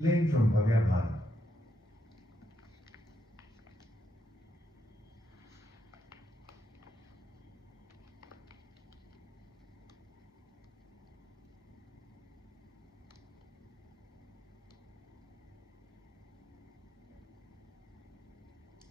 Playing from Bhavya Bharat.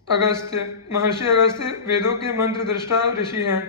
Agastya. महर्षि अगस्त्य वेदों के मंत्र दृष्टा ऋषि हैं।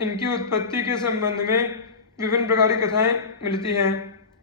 इनकी उत्पत्ति के संबंध में विभिन्न प्रकार की कथाएं मिलती हैं।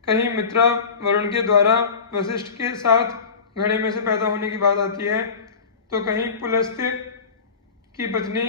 कहीं मित्रा वरुण के द्वारा वशिष्ठ के साथ घड़े में से पैदा होने की बात आती है, तो कहीं पुलस्त्य की पत्नी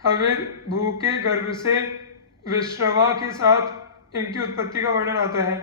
हविर्भू के गर्भ से विश्रवा के साथ इनकी उत्पत्ति का वर्णन आता है।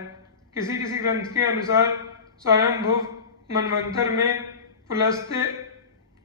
किसी किसी ग्रंथ के अनुसार स्वयंभुव मनवंतर में पुलस्त्य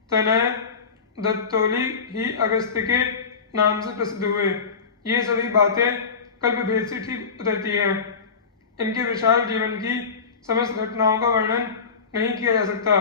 तनय दत्तोली ही अगस्त्य के नाम से प्रसिद्ध हुए। ये सभी बातें कल्प भेद से ठीक उतरती हैं। इनके विशाल जीवन की समस्त घटनाओं का वर्णन नहीं किया जा सकता।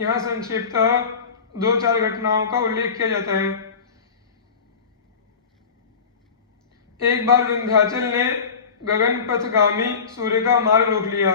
यहाँ संक्षेपतः 2-4 घटनाओं का उल्लेख किया जाता है। एक बार विंध्याचल ने गगनपथगामी सूर्य का मार्ग रोक लिया।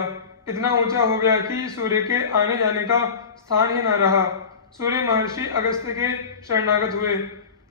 इतना ऊंचा हो गया कि सूर्य के आने जाने का स्थान ही न रहा। सूर्य महर्षि अगस्त्य के शरणागत हुए।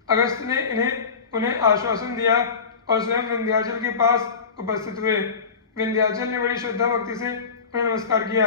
अगस्त्य ने उन्हें आश्वासन दिया और स्वयं विंध्याचल के पास उपस्थित हुए। विंध्याचल ने बड़ी श्रद्धा भक्ति से उन्हें नमस्कार किया।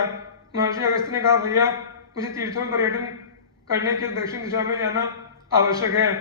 महर्षि अगस्त्य ने कहा, भैया, मुझे तीर्थों में पर्यटन करने के दक्षिण दिशा में जाना आवश्यक है,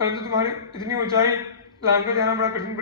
परंतु तुम्हारी इतनी ऊंचाई लांघकर जाना बड़ा कठिन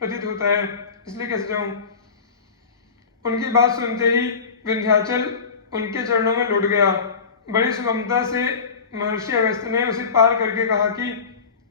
प्रतीत होता है, इसलिए कैसे जाऊं? उनकी बात सुनते ही विंध्याचल उनके चरणों में लौट गया। बड़ी सुगमता से महर्षि अगस्त्य ने उसे पार करके कहा कि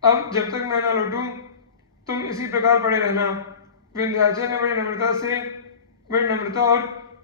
अब जब तक मैं न लौटूं तुम इसी प्रकार पड़े रहना। विंध्याचल ने बड़ी नम्रता और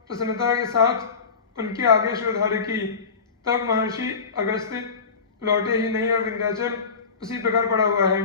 प्रसन्नता के साथ उनके आगे शिरोधार्य की। तब महर्षि अगस्त्य लौटे ही नहीं और विंध्याचल उसी प्रकार पड़ा हुआ है।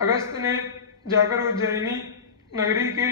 अगस्त्य ने जाकर उज्जैनी नगरी के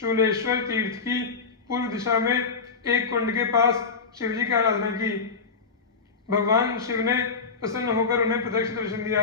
शूलेश्वर तीर्थ की पूर्व दिशा में एक कुंड के पास शिवजी की आराधना की। भगवान शिव ने प्रसन्न होकर उन्हें प्रत्यक्ष दर्शन दिया।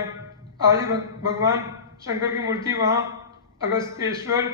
आज ही भगवान शंकर की मूर्ति वहां अगस्त्येश्वर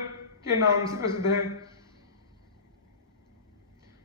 के नाम से प्रसिद्ध है।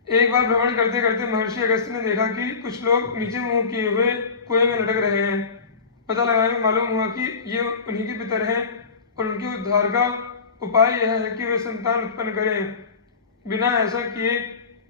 एक बार भ्रमण करते करते महर्षि अगस्त्य ने देखा कि कुछ लोग नीचे मुंह किए हुए कुएं में लटक रहे हैं। पता लगाने में मालूम हुआ कि ये उन्हीं के पितर हैं और उनके उद्धार का उपाय यह है कि वे संतान उत्पन्न करें। बिना ऐसा किए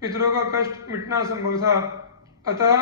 पितरों का कष्ट मिटना असंभव था। अतः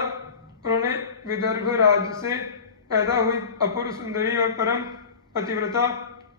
उन्होंने विदर्भ राज्य से पैदा हुई अपूर्व सुंदरी और परम पतिव्रता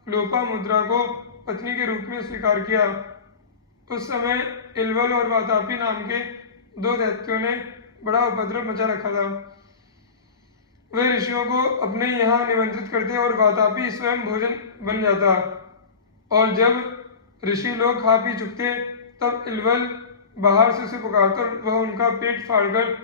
लोपामुद्रा को पत्नी के रूप में स्वीकार किया। उस समय इलवल और वातापी नाम के 2 दैत्यों ने बड़ा उपद्रव मचा रखा था। वे ऋषियों को अपने यहाँ निमंत्रित करते और वातापी स्वयं भोजन बन जाता, और जब ऋषि लोग खा पी चुकते तब इलवल बाहर से उसे पुकारता और वह उनका पेट फाड़कर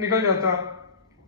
निकल जाता।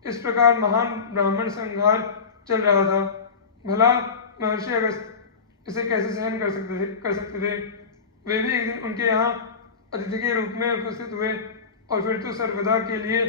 इस प्रकार महान ब्राह्मण संहार चल रहा था। भला महर्षि अगस्त्य इसे कैसे सहन कर सकते थे? वे भी एक दिन उनके यहाँ अतिथि के रूप में उपस्थित हुए और फिर तो सर्वदा के लिए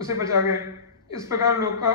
उसे बचा गए। इस प्रकार लोक का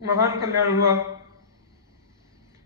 महान कल्याण हुआ।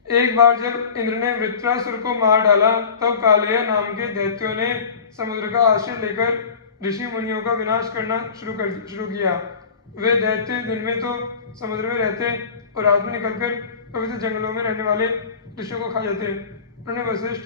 एक बार जब इंद्र ने वृत्रासुर को मार डाला तब कालेय नाम के दैत्यों ने समुद्र का आश्रय लेकर ऋषि मुनियों का विनाश करना शुरू किया। वे दैत्य दिन में तो समुद्र में रहते और रात में निकलकर पवित्र जंगलों में रहने वाले ऋषियों को खा जाते। उन्होंने वशिष्ठ,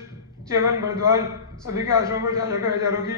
च्यवन, भरद्वाज सभी के आश्रमों पर जाकर हजारों की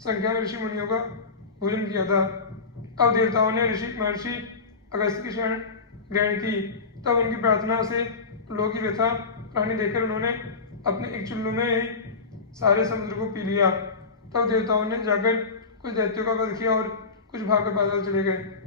संख्या में ऋषि मुनियों का भोजन किया था। अब देवताओं ने महर्षि अगस्त्य की शरण ग्रहण की। तब उनकी प्रार्थना से लोक की व्यथा कहानी देखकर उन्होंने अपने एक चुल्लू में ही सारे समुद्र को पी लिया। तब देवताओं ने जाकर कुछ दैत्यों का वध किया और कुछ भागकर बादल चले गए।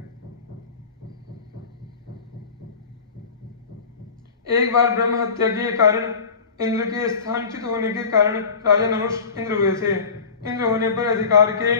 एक बार ब्रह्म हत्या के कारण इंद्र के स्थानच्युत होने के कारण राजा नहुष इंद्र हुए थे। इंद्र होने पर अधिकार के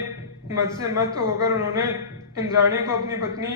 मत से मत होकर उन्होंने इंद्राणी को अपनी पत्नी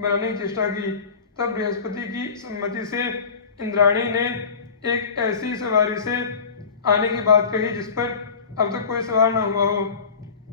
बनाने की चेष्टा की। तब बृहस्पति की सम्मति से इंद्राणी ने एक ऐसी सवारी से आने की बात कही जिस पर अब तक कोई सवार न हुआ हो।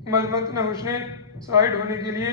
मदमत नहुष ने सवारी ढोने के लिए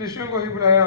ऋषियों को ही बुलाया।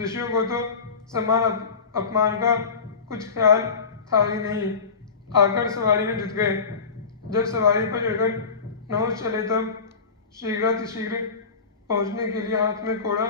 ऋषियों को तो सम्मान अपमान का कुछ ख्याल था ही नहीं, आकर सवारी में जुट गए। जब सवारी पर चढ़कर नहुष चले तब शीघ्रातिशीघ्र पहुंचने के लिए हाथ में कोड़ा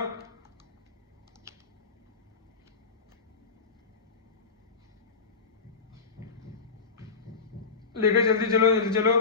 लेकर जल्दी चलो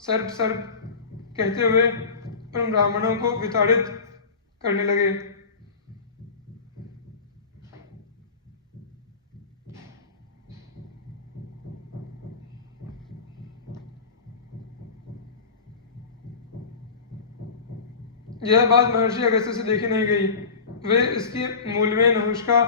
सर्प सर्प कहते हुए उन ब्राह्मणों को विताड़ित करने लगे। यह बात महर्षि अगस्त्य से देखी नहीं गई। वे इसके मूल में नहुष का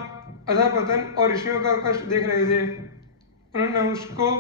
अधःपतन और ऋषियों का कष्ट देख रहे थे। उन्होंने नहुष को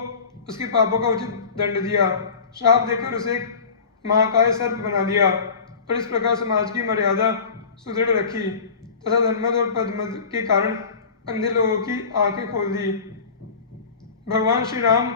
उसके पापों का उचित दंड दिया, श्राप देकर उसे एक महाकाय सर्प बना दिया और इस प्रकार समाज की मर्यादा सुदृढ़ रखी तथा धनमद और पदमद के कारण अंधे लोगों की आंखें खोल दी। भगवान श्री राम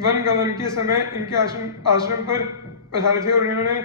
वन गमन के समय इनके आश्रम पर पधारे थे और इन्होंने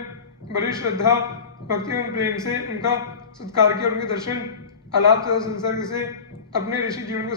बड़ी श्रद्धा भक्ति एवं प्रेम से उनका सत्कार किया और उनके दर्शन आलाप तथा संसर्ग से अपने ऋषि जीवन को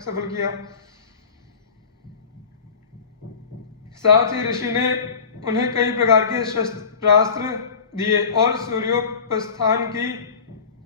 सफल किया। साथ ही ऋषि ने उन्हें कई प्रकार के शस्त्रास्त्र दिए और सूर्योपस्थान की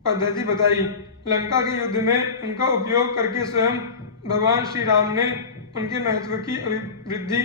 पद्धति बताई। लंका के युद्ध में उनका उपयोग करके स्वयं भगवान श्री राम ने उनके महत्व की अभिवृद्धि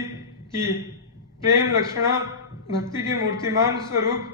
की। प्रेम लक्षणा भक्ति के मूर्तिमान स्वरूप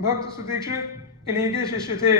भक्त सुतीक्ष्ण इन्हीं के शिष्य थे।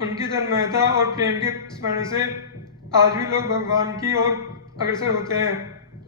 उनकी तन्मयता और प्रेम के स्मरण से आज भी लोग भगवान की ओर अग्रसर होते हैं।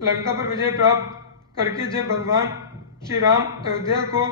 लंका पर विजय प्राप्त करके जब भगवान श्री राम अयोध्या को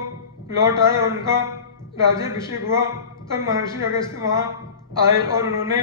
लौट आए और उनका राज्याभिषेक हुआ तब महर्षि अगस्त्य वहां आए और उन्होंने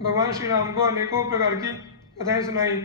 भगवान श्री राम को अनेकों प्रकार की कथाएं सुनाई।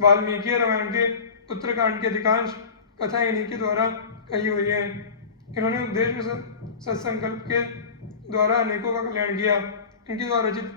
वाल्मीकि रामायण के उत्तरकांड की अधिकांश कथाएं इन्हीं के द्वारा कही हुई है। इन्होंने उपदेश में सत्संकल्प के द्वारा अनेकों का कल्याण किया। इनके द्वारा रचित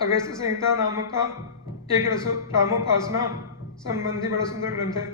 अगस्त्य संहिता नामक का एक रामोपासना संबंधी बड़ा सुंदर ग्रंथ है।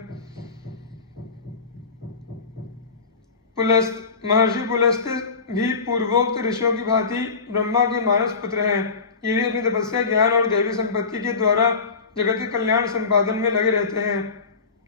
पुलस्त महर्षि पुलस्त भी पूर्वोक्त ऋषियों की भांति ब्रह्मा के मानस पुत्र हैं। ये भी अपनी तपस्या ज्ञान और दैवी संपत्ति के द्वारा जगत के कल्याण संपादन में लगे रहते हैं।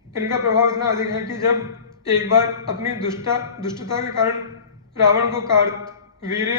इनका प्रभाव इतना अधिक है कि जब एक बार अपनी दुष्टता के कारण रावण को कार्तवीर्य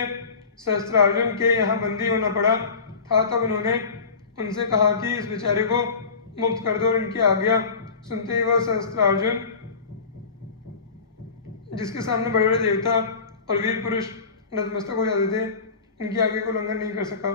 सहस्त्रार्जुन के यहाँ बंदी होना पड़ा था तब उन्होंने उनसे कहा कि इस बेचारे को मुक्त कर दो और इनकी आज्ञा सुनते ही वह सहस्त्रार्जुन, जिसके सामने बड़े बड़े देवता और वीर पुरुष नतमस्तक हो जाते थे, इनकी आज्ञा को उल्लंघन नहीं कर सका।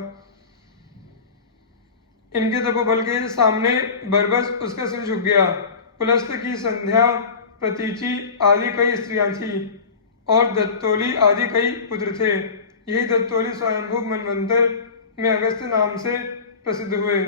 इनके तपोबल के सामने बरबस उसका सिर झुक गया। पुलस्त की संध्या, प्रतीचि आदि कई स्त्रियां थीं और दत्तोली आदि कई पुत्र थे। यही दत्तोली स्वयंभू मनवंतर में अगस्त्य नाम से प्रसिद्ध हुए।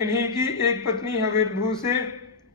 इन्हीं की एक पत्नी हविर्भू से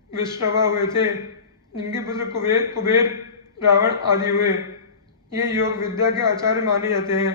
विश्रवा हुए थे, जिनके पुत्र कुबेर रावण आदि हुए। ये योग विद्या के आचार्य माने जाते हैं।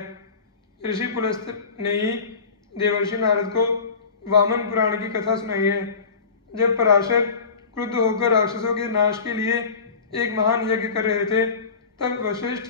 ऋषि पुलस्त ने ही देवर्षि नारद को वामन पुराण की कथा सुनाई है। जब पराशर क्रुद्ध होकर राक्षसों के नाश के लिए एक महान यज्ञ कर रहे थे तब वशिष्ठ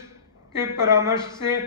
के परामर्श से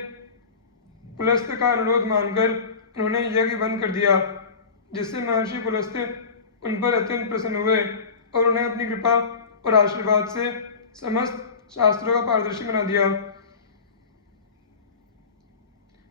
पुलस्त का अनुरोध मानकर उन्होंने यज्ञ बंद कर दिया, जिससे महर्षि पुलस्त उन पर अत्यंत प्रसन्न हुए और उन्हें अपनी कृपा और आशीर्वाद से समस्त शास्त्रों का पारदर्शी बना दिया।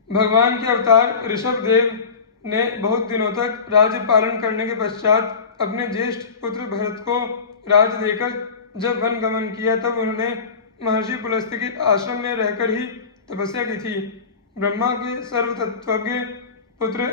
भगवान के अवतार ऋषभ देव ने बहुत दिनों तक राज्य पालन करने के पश्चात अपने ज्येष्ठ पुत्र भरत को राज्य देकर जब वन गमन किया तब उन्होंने महर्षि पुलस्त के आश्रम में रहकर ही तपस्या की थी। ब्रह्मा के सर्वतत्वज्ञ पुत्र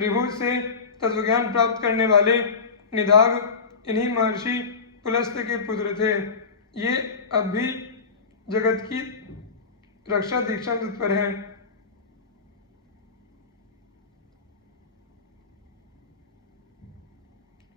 ऋभु से तत्वज्ञान प्राप्त करने वाले निदाघ इन्हीं महर्षि पुलस्त के पुत्र थे। ये अब भी जगत की रक्षा दीक्षा तत्पर हैं।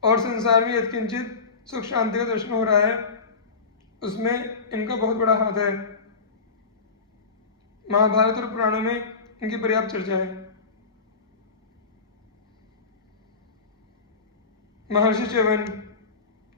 और संसार में यत्किंचित सुख शांति का दर्शन हो रहा है उसमें इनका बहुत बड़ा हाथ है। महाभारत और पुराणों में इनकी पर्याप्त चर्चा है। महर्षि च्यवन।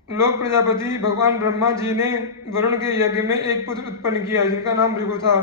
लोक प्रजापति भगवान ब्रह्मा जी ने वरुण के यज्ञ में एक पुत्र उत्पन्न किया जिनका नाम भृगु था।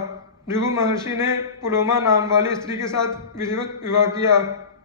भृगु महर्षि ने पुलोमा नाम वाली स्त्री के साथ विधिवत विवाह किया।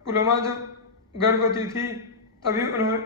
पुलोमा जब गर्भवती थी तभी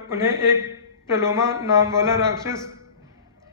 उन्हें एक प्रलोमा नाम वाला राक्षस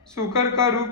सूकर का रूप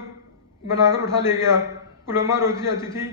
बनाकर उठा ले गया। पुलोमा रोती जाती थी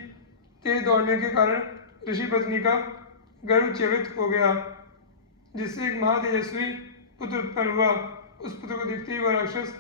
तेज दौड़ने के कारण ऋषि पत्नी का गर्भ च्यवित हो गया, जिससे एक महातेजस्वी पुत्र उत्पन्न हुआ। उस पुत्र को देखते ही वह राक्षस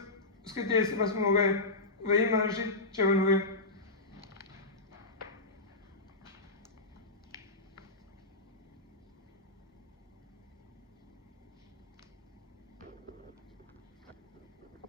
उसके तेज से भस्म हो गए। वही महर्षि च्यवन हुए।